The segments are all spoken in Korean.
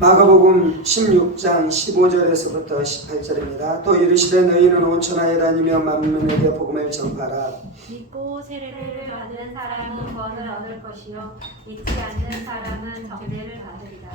마가복음 16장 15절에서부터 18절입니다. 또 이르시되 너희는 온 천하에 다니며 만민에게 복음을 전파하라. 믿고 세례를 받은 사람은 벌을 얻을 것이요 믿지 않는 사람은 정죄를 받으리라.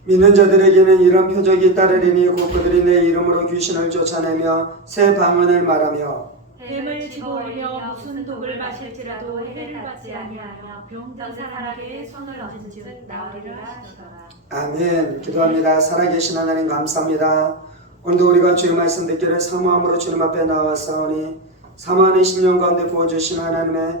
믿는 자들에게는 이런 표적이 따르리니 곧 그들이 내 이름으로 귀신을 쫓아내며 새 방언을 말하며 뱀을 집어올리며 무슨 독을 마실지라도 해를 받지 아니하며 병든 사람에게 손을 얹은즉 나으리라 하시더라. 아멘. 기도합니다. 살아계신 하나님 감사합니다. 오늘도 우리가 주의 말씀 듣기를 사모함으로 주님 앞에 나왔사오니 사모하는 10년 가운데 부어주신 하나님의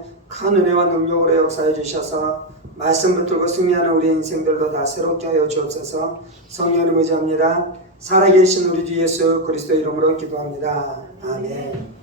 큰 은혜와 능력으로 역사해 주셔서 말씀 붙들고 승리하는 우리 인생들도 다 새롭게 하여 주옵소서. 성령을 의지합니다. 살아계신 우리 주 예수 그리스도 이름으로 기도합니다. 아멘.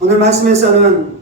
오늘 말씀에서는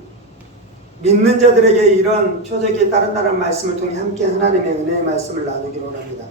믿는 자들에게 이런 표적이 따른다는 말씀을 통해 함께 하나님의 은혜의 말씀을 나누기로 합니다.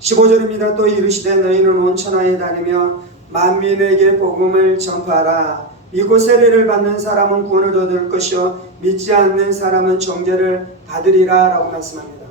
15절입니다. 또 이르시되 너희는 온 천하에 다니며 만민에게 복음을 전파하라. 믿고 세례를 받는 사람은 구원을 얻을 것이요 믿지 않는 사람은 정죄를 받으리라 라고 말씀합니다.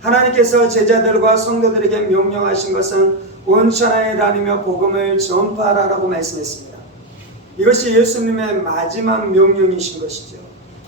하나님께서 제자들과 성도들에게 명령하신 것은 온 천하에 다니며 복음을 전파하라 라고 말씀했습니다. 이것이 예수님의 마지막 명령이신 것이죠.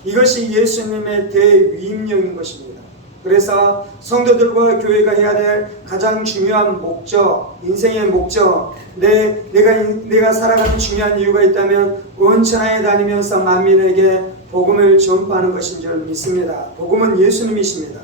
이것이 예수님의 대위임령인 것입니다. 그래서 성도들과 교회가 해야 될 가장 중요한 목적, 인생의 목적, 내가 살아가는 중요한 이유가 있다면 온 천하에 다니면서 만민에게 복음을 전파하는 것인 줄 믿습니다. 복음은 예수님이십니다.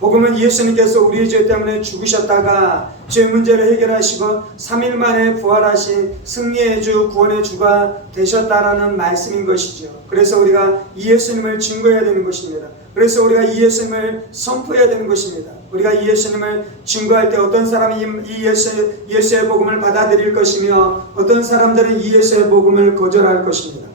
복음은 예수님께서 우리의 죄 때문에 죽으셨다가 죄 문제를 해결하시고 3일 만에 부활하신 승리의 주, 구원의 주가 되셨다라는 말씀인 것이죠. 그래서 우리가 이 예수님을 증거해야 되는 것입니다. 그래서 우리가 이 예수님을 선포해야 되는 것입니다. 우리가 이 예수님을 증거할 때 어떤 사람이 이 예수의 복음을 받아들일 것이며 어떤 사람들은 이 예수의 복음을 거절할 것입니다.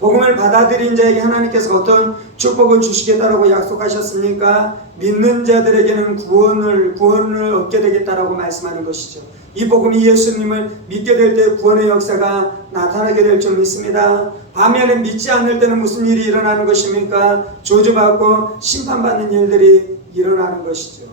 복음을 받아들인 자에게 하나님께서 어떤 축복을 주시겠다라고 약속하셨습니까? 믿는 자들에게는 구원을 얻게 되겠다라고 말씀하는 것이죠. 이 복음이 예수님을 믿게 될 때 구원의 역사가 나타나게 될 줄 믿습니다. 반면에 믿지 않을 때는 무슨 일이 일어나는 것입니까? 저주받고 심판받는 일들이 일어나는 것이죠.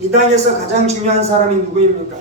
이 땅에서 가장 중요한 사람이 누구입니까?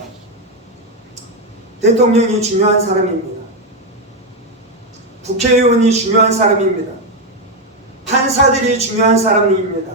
대통령이 중요한 사람입니다. 국회의원이 중요한 사람입니다. 판사들이 중요한 사람입니다.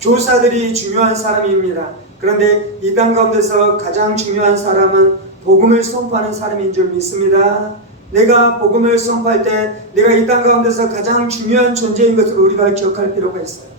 교사들이 중요한 사람입니다. 그런데 이 땅 가운데서 가장 중요한 사람은 복음을 선포하는 사람인 줄 믿습니다. 내가 복음을 선포할 때 내가 이 땅 가운데서 가장 중요한 존재인 것을 우리가 기억할 필요가 있어요.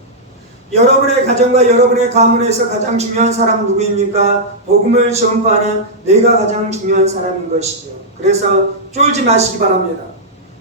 여러분의 가정과 여러분의 가문에서 가장 중요한 사람은 누구입니까? 복음을 전파하는 내가 가장 중요한 사람인 것이죠. 그래서 쫄지 마시기 바랍니다.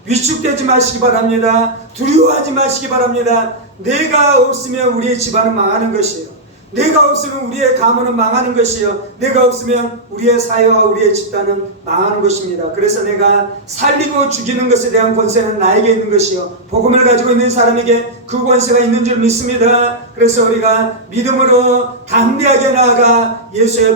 위축되지 마시기 바랍니다. 두려워하지 마시기 바랍니다. 내가 없으면 우리의 집안은 망하는 것이에요. 내가 없으면 우리의 가문은 망하는 것이에요. 내가 없으면 우리의 사회와 우리의 집단은 망하는 것입니다. 그래서 내가 살리고 죽이는 것에 대한 권세는 나에게 있는 것이요 복음을 가지고 있는 사람에게 그 권세가 있는 줄 믿습니다. 그래서 우리가 믿음으로 담대하게 나아가 예수의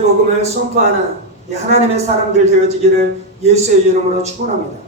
복음을 선포하는 하나님의 사람들 되어지기를 예수의 이름으로 축원합니다.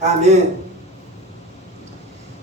아멘.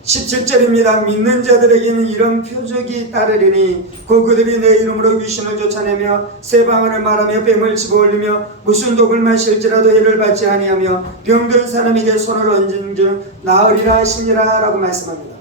17절입니다. 믿는 자들에게는 이런 표적이 따르리니 곧 그들이 내 이름으로 귀신을 쫓아내며 새 방언을 말하며 뱀을 집어올리며 무슨 독을 마실지라도 해를 받지 아니하며 병든 사람에게 손을 얹은 즉 나으리라 하시니라 라고 말씀합니다.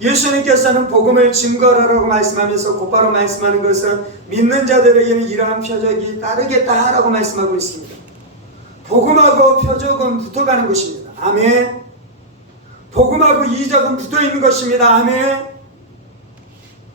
예수님께서는 복음을 증거하라고 말씀하면서 곧바로 말씀하는 것은 믿는 자들에게는 이러한 표적이 따르겠다라고 말씀하고 있습니다. 복음하고 표적은 붙어가는 것입니다. 아멘. 복음하고 이적은 붙어있는 것입니다. 아멘.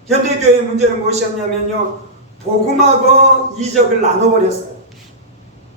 현대교회의 문제는 무엇이었냐면요, 복음하고 이적을 나눠버렸어요.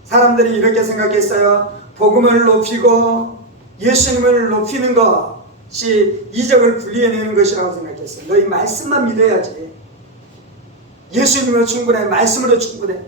사람들이 이렇게 생각했어요. 복음을 높이고 예수님을 높이는 것이 이적을 분리해내는 것이라고 생각했어요. 너희 말씀만 믿어야지. 예수님으로 충분해. 말씀으로 충분해.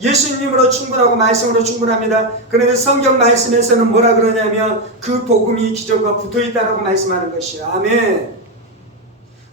예수님으로 충분하고 말씀으로 충분합니다. 그런데 성경 말씀에서는 뭐라 그러냐면 그 복음이 기적과 붙어있다라고 말씀하는 것이에요. 아멘.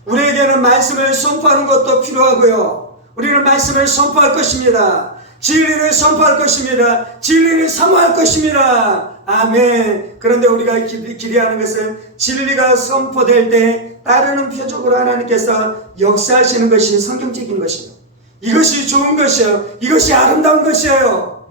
우리에게는 말씀을 선포하는 것도 필요하고요. 우리는 말씀을 선포할 것입니다. 진리를 선포할 것입니다. 진리를 사모할 것입니다. 아멘. 그런데 우리가 기대하는 것은 진리가 선포될 때 따르는 표적으로 하나님께서 역사하시는 것이 성경적인 것이죠. 이것이 좋은 것이에요. 이것이 아름다운 것이에요.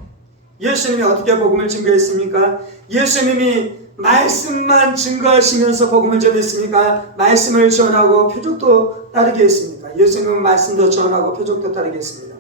예수님이 어떻게 복음을 증거했습니까? 예수님이 말씀만 증거하시면서 복음을 전했습니까? 말씀을 전하고 표적도 따르게 했습니까? 예수님은 말씀도 전하고 표적도 따르게 했습니다.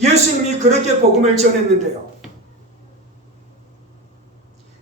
예수님이 그렇게 복음을 전했는데요.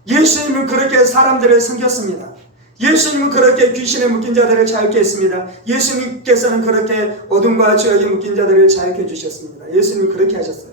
예수님은 그렇게 사람들을 섬겼습니다. 예수님은 그렇게 귀신에 묶인 자들을 자유케 했습니다. 예수님께서는 그렇게 어둠과 죄악에 묶인 자들을 자유케 해주셨습니다. 예수님은 그렇게 하셨어요.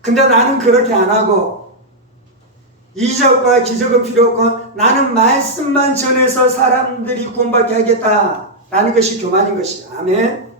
근데 나는 그렇게 안 하고 이적과 기적은 필요 없고 나는 말씀만 전해서 사람들이 구원받게 하겠다라는 것이 교만인 것이에요. 아멘.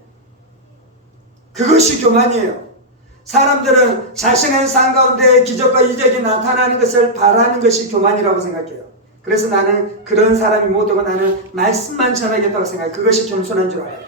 그것이 교만이에요. 사람들은 자신의 삶 가운데 기적과 이적이 나타나는 것을 바라는 것이 교만이라고 생각해요. 그래서 나는 그런 사람이 못 되고 나는 말씀만 전하겠다고 생각해요. 그것이 겸손한 줄 알아요.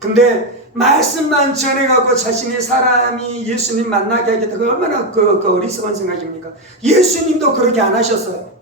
근데 말씀만 전해갖고 자신이 사람이 예수님 만나게 하겠다. 그 얼마나 그 어리석은 생각입니까? 예수님도 그렇게 안 하셨어요.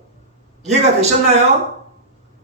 이해가 되셨나요?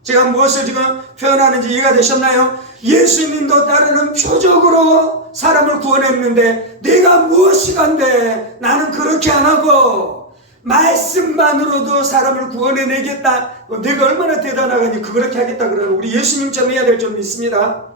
제가 무엇을 지금 표현하는지 이해가 되셨나요? 예수님도 따르는 표적으로 사람을 구원했는데 내가 무엇이 간데 나는 그렇게 안 하고 말씀만으로도 사람을 구원해내겠다. 내가 얼마나 대단하겠니? 그렇게 하겠다 그러는 우리 예수님처럼 해야 될 줄 믿습니다.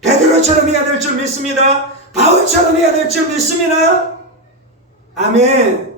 베드로처럼 해야 될 줄 믿습니다. 바울처럼 해야 될 줄 믿습니다. 아멘.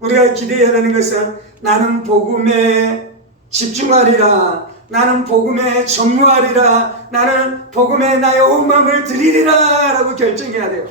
우리가 기대해야 하는 것은 나는 복음에 집중하리라. 나는 복음에 전무하리라. 나는 복음에 나의 온 마음을 드리리라 라고 결정해야 돼요.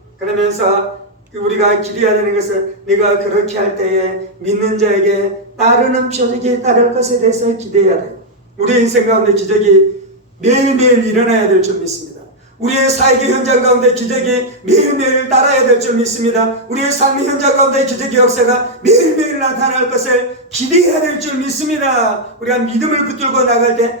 그러면서 우리가 기대해야 되는 것은 내가 그렇게 할 때에 믿는 자에게 따르는 표적이 따를 것에 대해서 기대해야 돼요. 우리의 인생 가운데 기적이 매일매일 일어나야 될 줄 믿습니다. 우리의 사역의 현장 가운데 기적이 매일매일 따라야 될 줄 믿습니다. 우리의 삶의 현장 가운데 기적의 역사가 매일매일 나타날 것을 기대해야 될 줄 믿습니다. 우리가 믿음을 붙들고 나갈 때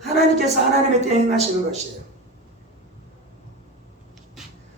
하나님께서 하나님의 때에 행하시는 것이에요.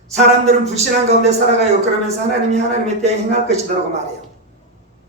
사람들은 불신한 가운데 살아가요. 그러면서 하나님이 하나님의 때에 행할 것이다 라고 말해요.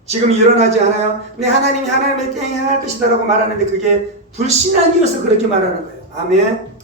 지금 일어나지 않아요. 근데 하나님이 하나님의 때에 행할 것이다 라고 말하는데 그게 불신앙이어서 그렇게 말하는 거예요. 아멘.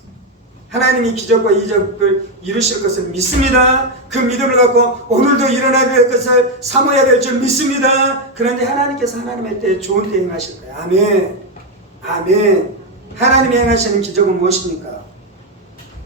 하나님이 기적과 이적을 이루실 것을 믿습니다. 그 믿음을 갖고 오늘도 일어나야 될 것을 사모해야 될 줄 믿습니다. 그런데 하나님께서 하나님의 때에 좋은 때 행하실 거예요. 아멘. 아멘. 하나님이 행하시는 기적은 무엇입니까?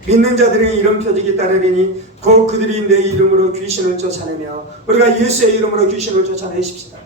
믿는 자들에게 이런 표적이 따르리니 곧 그들이 내 이름으로 귀신을 쫓아내며 우리가 예수의 이름으로 귀신을 쫓아내십시다.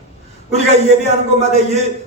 우리가 예배하는 곳마다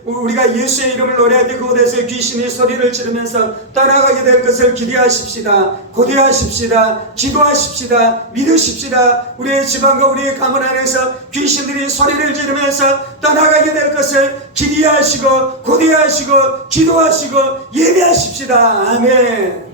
우리가 예수의 이름을 노래할 때 그곳에서 귀신이 소리를 지르면서 떠나가게 될 것을 기대하십시다. 고대하십시다. 기도하십시다. 믿으십시다. 우리의 지방과 우리의 가문 안에서 귀신들이 소리를 지르면서 떠나가게 될 것을 기대하시고 고대하시고 기도하시고 예배하십시다. 아멘.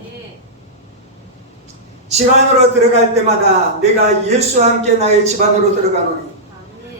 집안으로 들어갈 때마다 내가 예수와 함께 나의 집안으로 들어가노니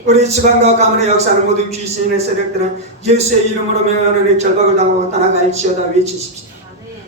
우리 집안과 가문의 역사는 모든 귀신의 세력들은 예수의 이름으로 명하노니 결박을 당하고 떠나갈지어다 외치십시오.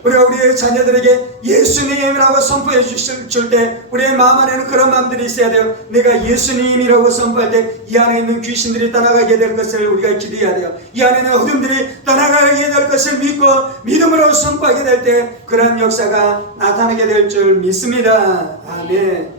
우리가 우리의 자녀들에게 예수님이라고 선포해 줄 때 우리의 마음 안에는 그런 마음들이 있어야 돼요. 내가 예수님이라고 선포할 때 이 안에 있는 귀신들이 떠나가게 될 것을 우리가 기대해야 돼요. 이 안에 있는 어둠들이 떠나가게 될 것을 믿고 믿음으로 선포하게 될 때 그러한 역사가 나타나게 될 줄 믿습니다. 아멘.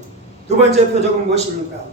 두 번째 표적은 무엇입니까?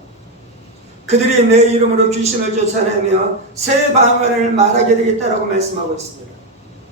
그들이 내 이름으로 귀신을 쫓아내며 새 방언을 말하게 되겠다라고 말씀하고 있습니다.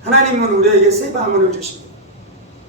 하나님은 우리에게 새 방언을 주십니다.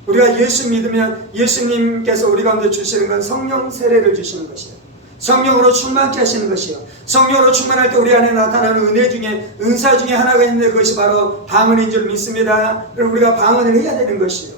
우리가 예수 믿으면 예수님께서 우리 가운데 주시는 건 성령 세례를 주시는 것이에요. 성령으로 충만케 하시는 것이요. 성령으로 충만할 때 우리 안에 나타나는 은혜 중에 은사 중에 하나가 있는데 그것이 바로 방언인 줄 믿습니다. 그럼 우리가 방언을 해야 되는 것이요.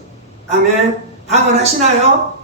아멘. 방언 하시나요?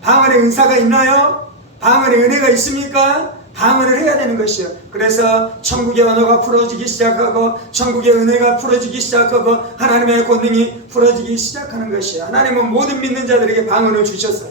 방언의 은사가 있나요? 방언의 은혜가 있습니까? 방언을 해야 되는 것이요. 그래서 천국의 언어가 풀어지기 시작하고 천국의 은혜가 풀어지기 시작하고 하나님의 권능이 풀어지기 시작하는 것이요. 하나님은 모든 믿는 자들에게 방언을 주셨어요.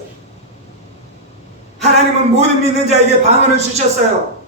하나님은 모든 믿는 자에게 방언을 주셨어요.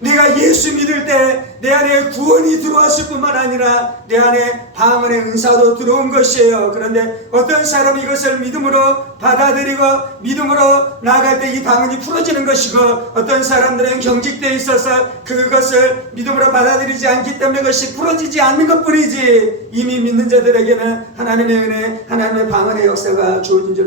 내가 예수 믿을 때 내 안에 구원이 들어왔을 뿐만 아니라 내 안에 방언의 은사도 들어온 것이에요. 그런데 어떤 사람이 이것을 믿음으로 받아들이고 믿음으로 나아갈 때 이 방언이 풀어지는 것이고, 어떤 사람들은 경직되어 있어서 그것을 믿음으로 받아들이지 않기 때문에 그것이 풀어지지 않는 것뿐이지, 이미 믿는 자들에게는 하나님의 은혜, 하나님의 방언의 역사가 주어진 줄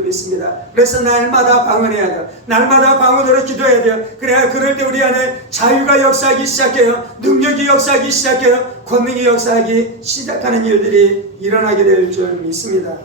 믿습니다. 그래서 날마다 방언해야 돼요. 날마다 방언으로 기도해야 돼요. 그래야 그럴 때 우리 안에 자유가 역사하기 시작해요. 능력이 역사하기 시작해요. 권능이 역사하기 시작하는 일들이 일어나게 될 줄 믿습니다.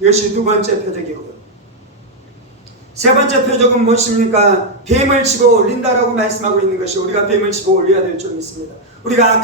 이것이 두 번째 표적이고요. 세 번째 표적은 무엇입니까? 뱀을 집어 올린다라고 말씀하고 있는 것이, 우리가 뱀을 집어 올려야 될 줄 믿습니다. 우리가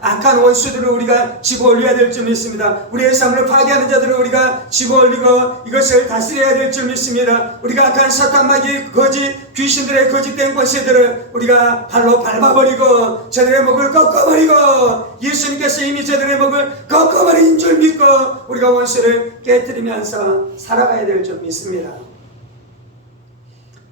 악한 원수들을 우리가 집어 올려야 될 줄 믿습니다. 우리의 삶을 파괴하는 자들을 우리가 집어 올리고 이것을 다스려야 될 줄 믿습니다. 우리가 악한 사탄마귀, 거짓 귀신들의 거짓된 권세들을 우리가 발로 밟아버리고 저들의 목을 꺾어버리고, 예수님께서 이미 저들의 목을 꺾어버린 줄 믿고 우리가 원수를 깨뜨리면서 살아가야 될 줄 믿습니다.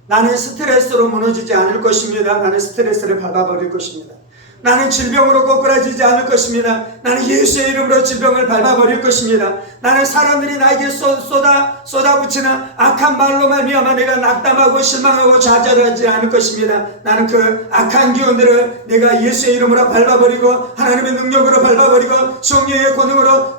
나는 스트레스로 무너지지 않을 것입니다. 나는 스트레스를 밟아버릴 것입니다. 나는 질병으로 꼬꾸라지지 않을 것입니다. 나는 예수의 이름으로 질병을 밟아버릴 것입니다. 나는 사람들이 나에게 쏟아붙이는 악한 말로 말미암아 내가 낙담하고 실망하고 좌절하지 않을 것입니다. 나는 그 악한 기운들을 내가 예수의 이름으로 밟아버리고 하나님의 능력으로 밟아버리고 성령의 권능으로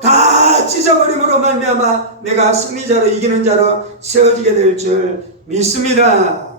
다 찢어버림으로 말미암아 내가 승리자로, 이기는 자로 세워지게 될 줄 믿습니다.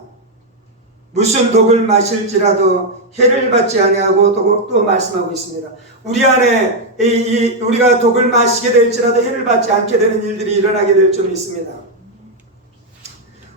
무슨 독을 마실지라도 해를 받지 아니하고 또 말씀하고 있습니다. 우리 안에 우리가 독을 마시게 될지라도 해를 받지 않게 되는 일들이 일어나게 될 줄 믿습니다.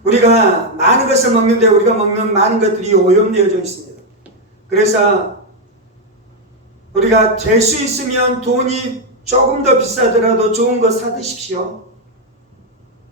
우리가 많은 것을 먹는데 우리가 먹는 많은 것들이 오염되어져 있습니다. 그래서 우리가 될 수 있으면 돈이 조금 더 비싸더라도 좋은 거 사 드십시오.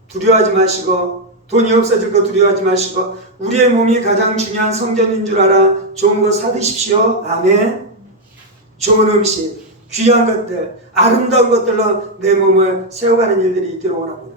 두려워하지 마시고, 돈이 없어질 거 두려워하지 마시고, 우리의 몸이 가장 중요한 성전인 줄 알아 좋은 거 사드십시오. 아멘. 좋은 음식, 귀한 것들, 아름다운 것들로 내 몸을 세워가는 일들이 있기를 원합니다.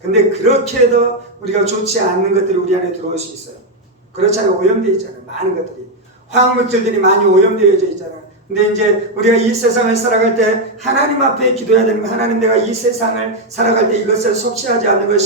근데 그렇게 해도 우리가 좋지 않는 것들이 우리 안에 들어올 수 있어요. 그렇잖아요. 오염되어 있잖아요. 많은 것들이. 화학물질들이 많이 오염되어져 있잖아요. 근데 이제 우리가 이 세상을 살아갈 때 하나님 앞에 기도해야 되는 거, 하나님, 내가 이 세상을 살아갈 때 이것을 섭취하지 않을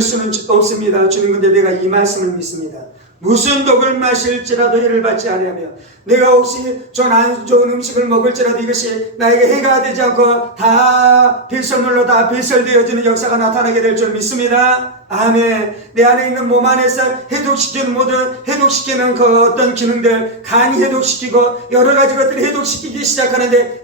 수는 없습니다. 주님, 근데 내가 이 말씀을 믿습니다. 무슨 독을 마실지라도 해를 받지 아니하며, 내가 혹시 좀 안 좋은 음식을 먹을지라도 이것이 나에게 해가 되지 않고 다 배설물로 다 배설되어지는 역사가 나타나게 될 줄 믿습니다. 아멘. 내 안에 있는 몸 안에서 해독시키는 모든 해독시키는 그 어떤 기능들, 간이 해독시키고 여러 가지 것들을 해독시키기 시작하는데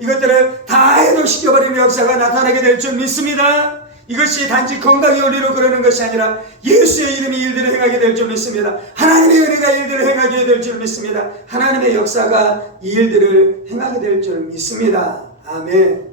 이것들을 다 해독시켜버리는 역사가 나타나게 될 줄 믿습니다. 이것이 단지 건강의 원리로 그러는 것이 아니라 예수의 이름이 일들을 행하게 될 줄 믿습니다. 하나님의 은혜가 일들을 행하게 될 줄 믿습니다. 하나님의 역사가 이 일들을 행하게 될 줄 믿습니다. 아멘.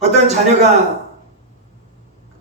어떤 자녀가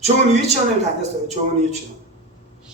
좋은 유치원을 다녔어요. 좋은 유치원.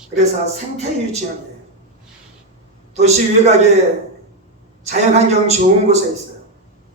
그래서 생태 유치원이에요. 도시 외곽에 자연환경 좋은 곳에 있어요.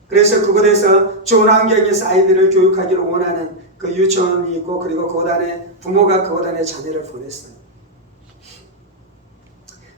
그래서 그곳에서 좋은 환경에서 아이들을 교육하기를 원하는 그 유치원이 있고, 그리고 그곳 안에 부모가 그곳 안에 자녀를 보냈어요.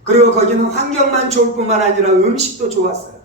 그리고 거기는 환경만 좋을 뿐만 아니라 음식도 좋았어요.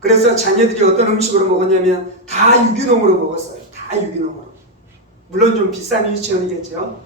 그래서 자녀들이 어떤 음식으로 먹었냐면 다 유기농으로 먹었어요. 다 유기농으로. 물론 좀 비싼 유치원이겠죠.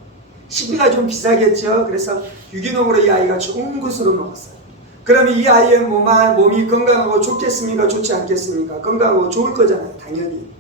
식비가 좀 비싸겠죠. 그래서 유기농으로 이 아이가 좋은 것으로 먹었어요. 그러면 이 아이의 몸이 건강하고 좋겠습니까? 좋지 않겠습니까? 건강하고 좋을 거잖아요. 당연히.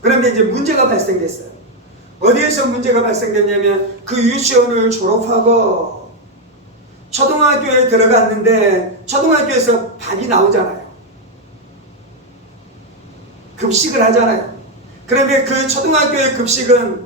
그런데 이제 문제가 발생됐어요. 어디에서 문제가 발생됐냐면 그 유치원을 졸업하고 초등학교에 들어갔는데 초등학교에서 밥이 나오잖아요. 급식을 하잖아요. 그런데 그 초등학교의 급식은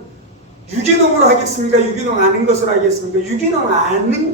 유기농으로 하겠습니까? 유기농 아닌 것으로 하겠습니까? 유기농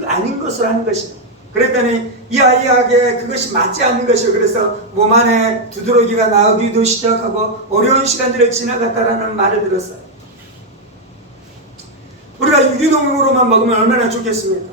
아닌 것으로 하는 것이죠. 그랬더니 이 아이에게 그것이 맞지 않는 것이요. 그래서 몸 안에 두드러기가 나오기도 시작하고 어려운 시간들을 지나갔다라는 말을 들었어요. 우리가 유기농으로만 먹으면 얼마나 좋겠습니까?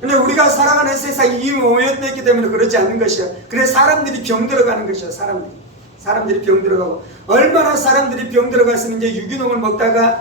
근데 우리가 살아가는 세상이 이미 오염됐기 때문에 그렇지 않는 것이요. 그래서 사람들이 병 들어가는 것이요. 사람들이 병 들어가고, 얼마나 사람들이 병 들어갔으면 이제 유기농을 먹다가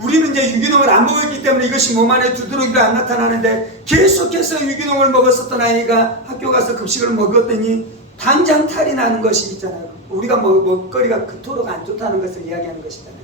우리는 이제 유기농을 안 먹었기 때문에 이것이 몸 안에 두드러기로 안 나타나는데, 계속해서 유기농을 먹었었던 아이가 학교 가서 급식을 먹었더니 당장 탈이 나는 것이 있잖아요. 우리가 먹거리가 그토록 안 좋다는 것을 이야기하는 것이잖아요.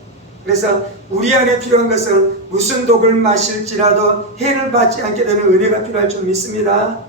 그래서 우리 안에 필요한 것은 무슨 독을 마실지라도 해를 받지 않게 되는 은혜가 필요할 줄 믿습니다.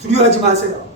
두려워하지 마세요.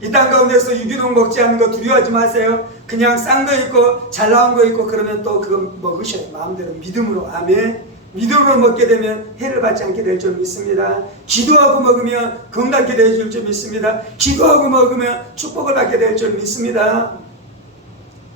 이 땅 가운데서 유기농 먹지 않는 거 두려워하지 마세요. 그냥 싼 거 있고 잘 나온 거 있고 그러면 또 그거 먹으셔요. 마음대로 믿음으로. 아멘. 믿음으로 먹게 되면 해를 받지 않게 될 줄 믿습니다. 기도하고 먹으면 건강하게 될 줄 믿습니다. 기도하고 먹으면 축복을 받게 될 줄 믿습니다.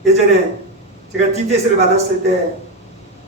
예전에 제가 DTS를 받았을 때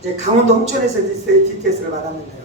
이제 강원도 홍천에서 DTS를 받았는데요.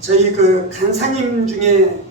저희 간사님 중에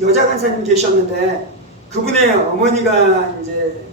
여자 간사님 계셨는데 그분의 어머니가 이제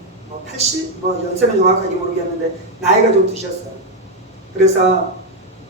80 연세는 정확하게 모르겠는데 나이가 좀 드셨어요. 그래서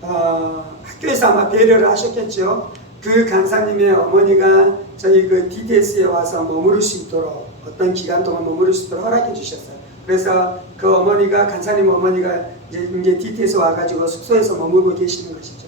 학교에서 아마 배려를 하셨겠죠. 그 간사님의 어머니가 저희 DTS에 와서 머무를 수 있도록 어떤 기간 동안 머무를 수 있도록 허락해 주셨어요. 그래서 그 어머니가 간사님 어머니가 이제 DTS 와가지고 숙소에서 머물고 계시는 것이죠.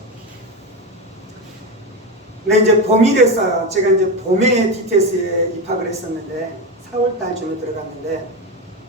근데 이제 봄이 됐어요. 제가 이제 봄에 DTS에 입학을 했었는데 4월 달쯤에 들어갔는데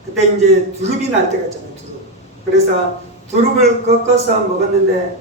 그때 이제 두릅이 날 때가 있잖아요. 두릅. 그래서 두릅을 꺾어서 먹었는데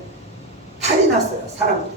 탈이 났어요. 사람들이.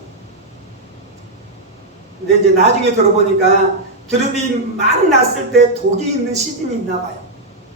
근데 이제 나중에 들어보니까 두릅이 막 났을 때 독이 있는 시즌이 있나 봐요.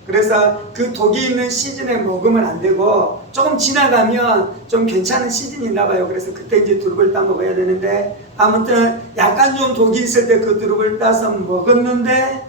그래서 그 독이 있는 시즌에 먹으면 안 되고 조금 지나가면 좀 괜찮은 시즌이 있나 봐요. 그래서 그때 이제 두릅을 따 먹어야 되는데 아무튼 약간 좀 독이 있을 때 그 두릅을 따서 먹었는데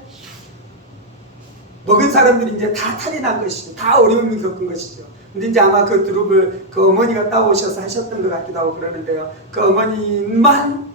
먹은 사람들이 이제 다 탈이 난 것이죠. 다 어려움을 겪은 것이죠. 근데 이제 아마 그 두릅을 그 어머니가 따오셔서 하셨던 것 같기도 하고 그러는데요. 그 어머니만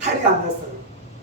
탈이 안 났어요.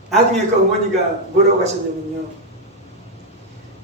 나중에 그 어머니가 뭐라고 하셨냐면요.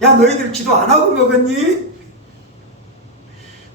야, 너희들 기도 안 하고 먹었니?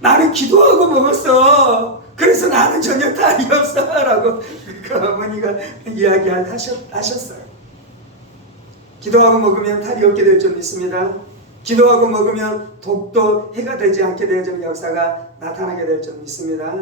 나는 기도하고 먹었어. 그래서 나는 전혀 탈이 없어. 라고 그 어머니가 이야기하셨어요. 기도하고 먹으면 탈이 없게 될 줄 믿습니다. 기도하고 먹으면 독도 해가 되지 않게 되는 역사가 나타나게 될 줄 믿습니다.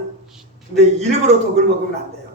근데 일부러 독을 먹으면 안 돼요.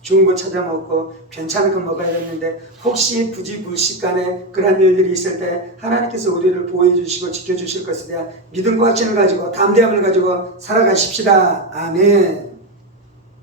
좋은 거 찾아 먹고 괜찮은 거 먹어야 되는데 혹시 부지불식간에 그런 일들이 있을 때 하나님께서 우리를 보호해 주시고 지켜주실 것에 대한 믿음과 확신을 가지고 담대함을 가지고 살아가십시다. 아멘.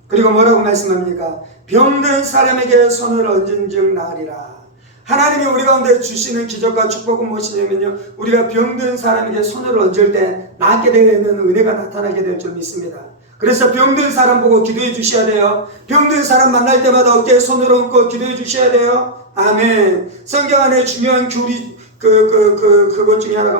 그리고 뭐라고 말씀합니까? 병든 사람에게 손을 얹은 즉 나으리라. 하나님이 우리 가운데 주시는 기적과 축복은 무엇이냐면요, 우리가 병든 사람에게 손을 얹을 때 낫게 되는 은혜가 나타나게 될 줄 믿습니다. 그래서 병든 사람 보고 기도해 주셔야 돼요. 병든 사람 만날 때마다 어깨에 손을 얹고 기도해 주셔야 돼요. 아멘. 성경 안에 중요한 교리 그것 중에 하나가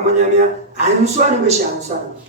뭐냐면 안수하는 것이 안수하는 것.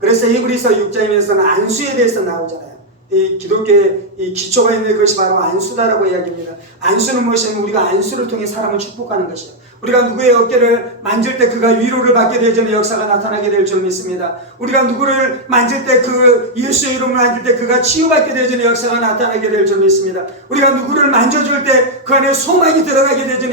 그래서 히브리서 6장에서는 안수에 대해서 나오잖아요. 이 기독교의 이 기초가 있는 것이 바로 안수다라고 이야기합니다. 안수는 무엇이냐면 우리가 안수를 통해 사람을 축복하는 것이에요. 우리가 누구의 어깨를 만질 때 그가 위로를 받게 되는 역사가 나타나게 될 줄 믿습니다. 우리가 누구를 만질 때 그 예수의 이름을 만질 때 그가 치유받게 되는 역사가 나타나게 될 줄 믿습니다. 우리가 누구를 만져줄 때 그 안에 소망이 들어가게 되는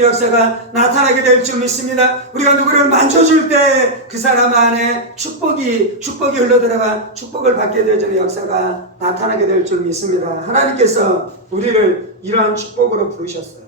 역사가 나타나게 될 줄 믿습니다. 우리가 누구를 만져줄 때 그 사람 안에 축복이 흘러들어가 축복을 받게 되는 역사가 나타나게 될 줄 믿습니다. 하나님께서 우리를 이러한 축복으로 부르셨어요.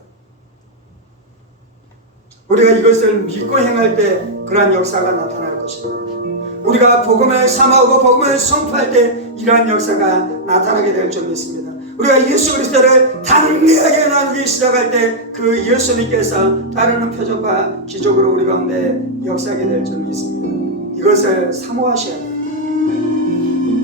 우리가 이것을 믿고 행할 때 그러한 역사가 나타날 것입니다. 우리가 복음을 사모하고 복음을 선포할 때 이러한 역사가 나타나게 될 줄 믿습니다. 우리가 예수 그리스도를 담대하게 나누기 시작할 때 그 예수님께서 따르는 표적과 기적으로 우리 가운데 역사하게 될 줄 믿습니다. 이것을 사모하셔야 돼요.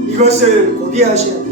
이것을 고대하셔야 돼요.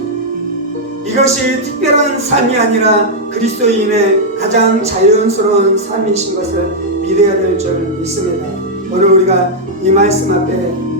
이것이 특별한 삶이 아니라 그리스도인의 가장 자연스러운 삶이신 것을 믿어야 될 줄 믿습니다. 오늘 우리가 이 말씀 앞에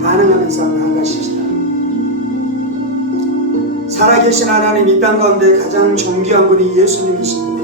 반응하면서 나아가십시다. 살아계신 하나님, 이 땅 가운데 가장 존귀한 분이 예수님이십니다.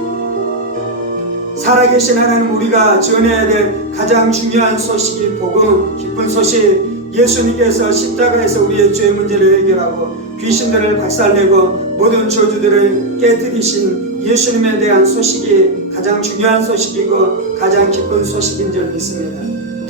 살아계신 하나님, 우리가 전해야 될 가장 중요한 소식이 복음, 기쁜 소식, 예수님께서 십자가에서 우리의 죄 문제를 해결하고 귀신들을 박살내고 모든 저주들을 깨뜨리신 예수님에 대한 소식이 가장 중요한 소식이고 가장 기쁜 소식인 줄 믿습니다.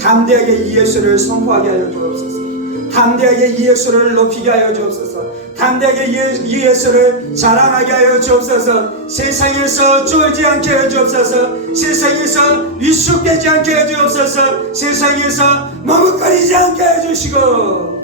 담대하게 이 예수를 선포하게 하여 주옵소서. 담대하게 이 예수를 높이게 하여 주옵소서. 담대하게 이 예수를 자랑하게 하여 주옵소서. 세상에서 쫄지 않게 하여 주옵소서. 세상에서 위축되지 않게 하여 주옵소서. 세상에서 머뭇거리지 않게 하여 주시고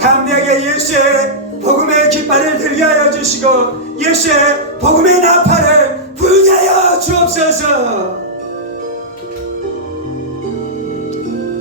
담대하게 예수의 복음의 깃발을 들게 하여 주시고 예수의 복음의 나팔을 불게 하여 주옵소서.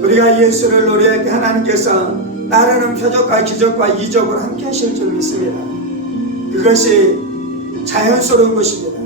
우리가 예수를 노래할 때 하나님께서 나르는 표적과 기적과 이적으로 함께 하실 줄 믿습니다. 그것이 자연스러운 것입니다.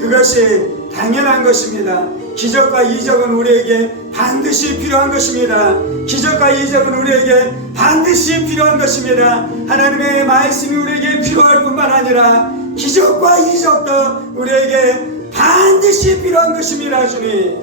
그것이 당연한 것입니다. 기적과 이적은 우리에게 반드시 필요한 것입니다. 기적과 이적은 우리에게 반드시 필요한 것입니다. 하나님의 말씀이 우리에게 필요할 뿐만 아니라 기적과 이적도 우리에게 반드시 필요한 것입니다. 주님,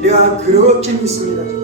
내가 그렇게 믿습니다. 주님,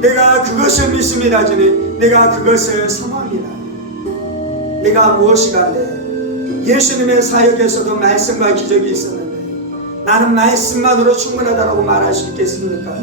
내가 그것을 믿습니다. 주님, 내가 그것을 사모합니다. 내가 무엇이간데 예수님의 사역에서도 말씀과 기적이 있었는데 나는 말씀만으로 충분하다고 말할 수 있겠습니까?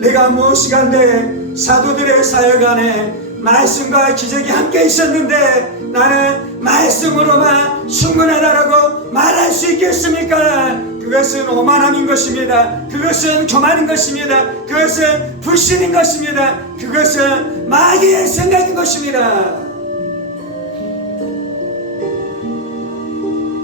내가 무엇이간데 사도들의 사역 안에 말씀과 기적이 함께 있었는데 나는 말씀으로만 충분하다고 말할 수 있겠습니까? 그것은 오만함인 것입니다. 그것은 교만인 것입니다. 그것은 불신인 것입니다. 그것은 마귀의 생각인 것입니다.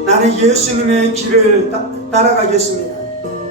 나는 예수님의 길을 따라가겠습니다.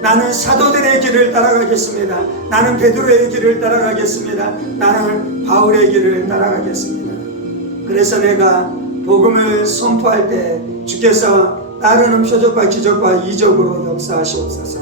나는 사도들의 길을 따라가겠습니다. 나는 베드로의 길을 따라가겠습니다. 나는 바울의 길을 따라가겠습니다. 그래서 내가 복음을 선포할 때 주께서 따르는 표적과 기적과 이적으로 역사하시옵소서.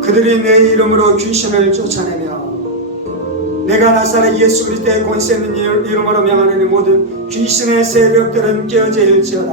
그들이 내 이름으로 귀신을 쫓아내며 내가 나사렛 예수 그리스도의 권세 있는 이름으로 명하는 모든 귀신의 세력들은 깨어질지어다.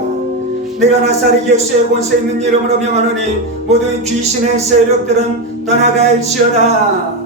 내가 나사렛 예수의 권세 있는 이름으로 명하노니 모든 귀신의 세력들은 떠나갈지어다.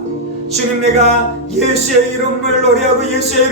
주님, 내가 예수의 이름을 노래하고 예수의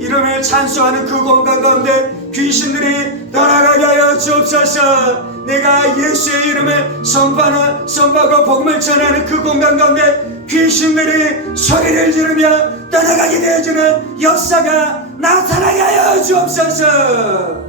이름을 찬송하는 그 공간 가운데 귀신들이 떠나가게 하여 주옵소서. 내가 예수의 이름을 선포하고 복음을 전하는 그 공간 가운데 귀신들이 소리를 지르며 떠나가게 되어주는 역사가 나타나게 하여 주옵소서.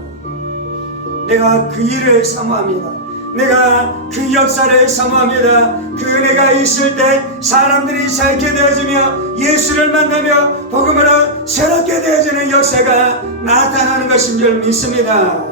내가 그 일을 사모합니다. 내가 그 역사를 사모합니다. 그 은혜가 있을 때 사람들이 살게 되어지며 예수를 만나며 복음으로 새롭게 되어지는 역사가 나타나는 것인 줄 믿습니다.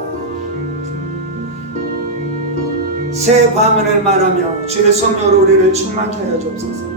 새 방언을 말하며 주의 성령으로 우리를 충만케 하여 주옵소서.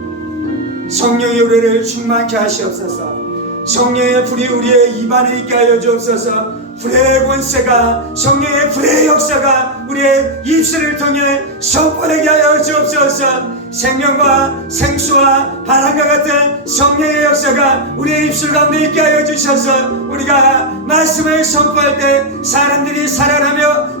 성령이 우리를 충만케 하시옵소서. 성령의 불이 우리의 입안에 있게 하여 주옵소서. 불의 권세가, 성령의 불의 역사가 우리의 입술을 통해 선포되게 하여 주옵소서. 생명과 생수와 바람과 같은 성령의 역사가 우리의 입술 가운데 있게 하여 주셔서 우리가 말씀을 선포할 때 사람들이 살아나며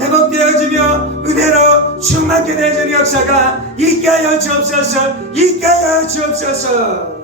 회복되어지며 은혜로 충만케 되어지는 역사가 있게 하여 주옵소서. 있게 하여 주옵소서.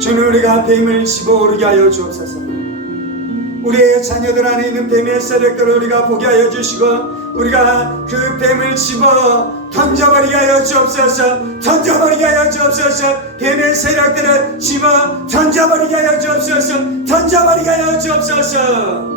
주는 우리가 뱀을 집어오르게 하여 주옵소서. 우리의 자녀들 안에 있는 뱀의 세력들을 우리가 보게 하여 주시고 우리가 그 뱀을 집어 던져버리게 하여 주옵소서. 던져버리게 하여 주옵소서. 뱀의 세력들을 집어 던져버리게 하여 주옵소서. 던져버리게 하여 주옵소서.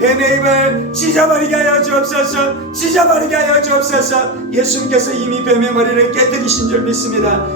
뱀의 입을 찢어버리게 하여 주옵소서. 찢어버리게 하여 주옵소서. 예수님께서 이미 뱀의 머리를 깨뜨리신 줄 믿습니다.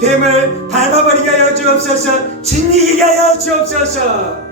뱀을 밟아버리게 하여 주옵소서. 짓이게 하여 주옵소서.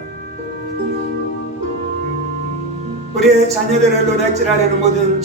우리의 자녀들을 노략질하려는 모든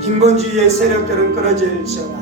인본주의의 세력들은 끊어질지어다.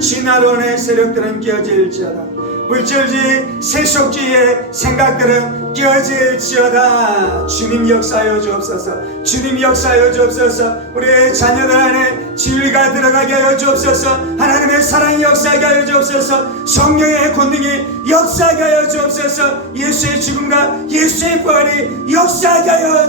진화론의 세력들은 깨어질지어다. 물질주의, 세속주의의 생각들은 깨어질지어다. 주님 역사하여 주옵소서. 주님 역사하여 주옵소서. 우리의 자녀들 안에 진리가 들어가게 하여 주옵소서. 하나님의 사랑이 역사하게 하여 주옵소서. 성령의 권능이 역사하게 하여 주옵소서. 예수의 죽음과 예수의 부활이 역사하게 하여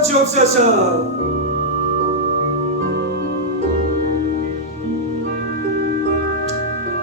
주옵소서.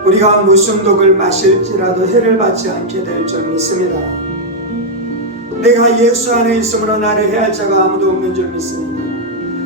우리가 무슨 독을 마실지라도 해를 받지 않게 될 줄 믿습니다. 내가 예수 안에 있으므로 나를 해할 자가 아무도 없는 줄 믿습니다.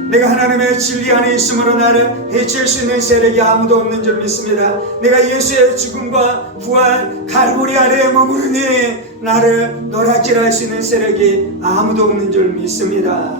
내가 하나님의 진리 안에 있으므로 나를 해칠 수 있는 세력이 아무도 없는 줄 믿습니다. 내가 예수의 죽음과 부활 갈보리 아래에 머무르니 나를 노략질할 수 있는 세력이 아무도 없는 줄 믿습니다.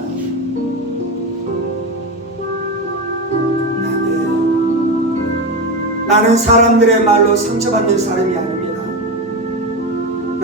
나는 사람들의 말로 상처받는 사람이 아닙니다.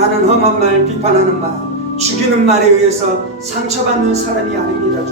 나는 험한 말, 비판하는 말, 죽이는 말에 의해서 상처받는 사람이 아닙니다.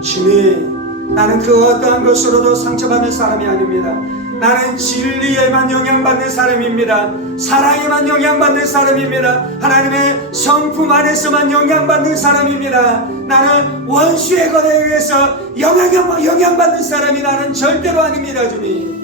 주님, 나는 그 어떠한 것으로도 상처받는 사람이 아닙니다. 나는 진리에만 영향받는 사람입니다. 사랑에만 영향받는 사람입니다. 하나님의 성품 안에서만 영향받는 사람입니다. 나는 원수의 것에 의해서 영향받는 사람이 나는 절대로 아닙니다. 주님,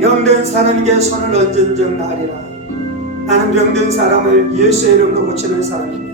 병든 사람에게 손을 얹은 적 나리라. 나는 병든 사람을 예수의 이름으로 고치는 사람입니다.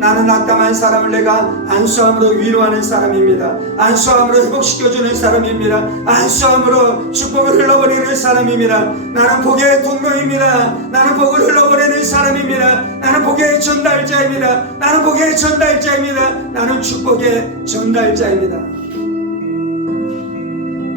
나는 낙담한 사람을 내가 안수함으로 위로하는 사람입니다. 안수함으로 회복시켜주는 사람입니다. 안수함으로 축복을 흘러보내는 사람입니다. 나는 복의 통로입니다. 나는 복을 흘러보내는 사람입니다. 나는 복의 전달자입니다. 나는 복의 전달자입니다. 나는 축복의 전달자입니다.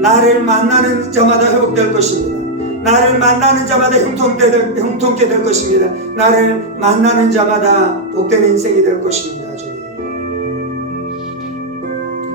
나를 만나는 자마다 회복될 것입니다. 나를 만나는 자마다 형통케 될 것입니다. 나를 만나는 자마다 복된 인생이 될 것입니다.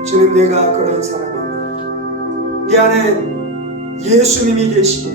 주님, 내가 그런 사람입니다. 내 안에 예수님이 계시기에,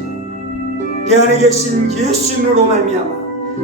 내 안에 계신 예수님으로 말미암아,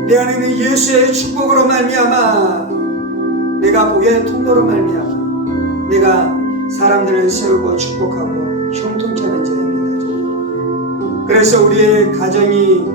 내 안에 있는 예수의 축복으로 말미암아, 내가 복의 통로로 말미암아 내가 사람들을 세우고 축복하고 형통케 하는 자입니다. 그래서 우리의 가정이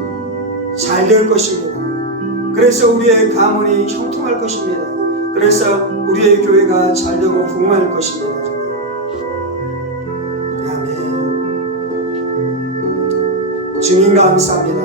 잘 될 것입니다. 그래서 우리의 가문이 형통할 것입니다. 그래서 우리의 교회가 잘 되고 부흥할 것입니다. 아멘. 주님 감사합니다.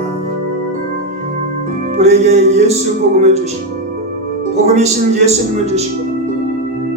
우리에게 예수 복음을 주시고 복음이신 예수님을 주시고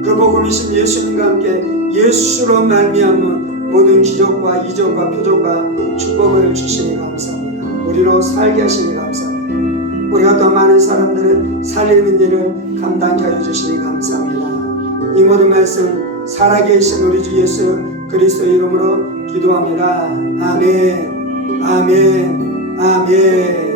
그 복음이신 예수님과 함께 예수로 말미암은 모든 기적과 이적과 표적과 축복을 주시니 감사합니다. 우리로 살게 하시니 감사합니다. 우리가 더 많은 사람들을 살리는 일을 감당케 하여 주시니 감사합니다. 이 모든 말씀 살아계신 우리 주 예수 그리스도 이름으로 기도합니다. 아멘, 아멘, 아멘.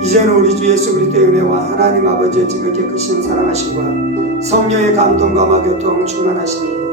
이제는 우리 주 예수 그리스도의 은혜와 하나님 아버지의 지극히 크신 사랑하심과 성령의 감동과 교통 충만하시니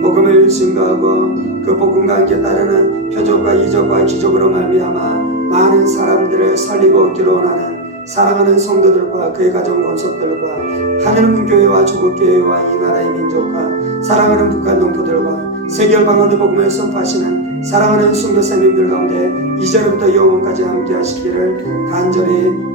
복음을 증거하고 그 복음과 함께 따르는 표적과 이적과 기적으로 말미암아 많은 사람들을 살리고 얻기로 원하는 사랑하는 성도들과 그의 가정 건속들과 하늘문교회와 조국교회와 이 나라의 민족과 사랑하는 북한 동포들과 세계열방원의 복음을 선포하시는 사랑하는 선교사님들 가운데 이제로부터 영원까지 함께 하시기를 간절히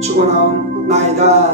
축원하옵나이다.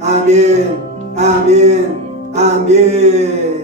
아멘, 아멘, 아멘.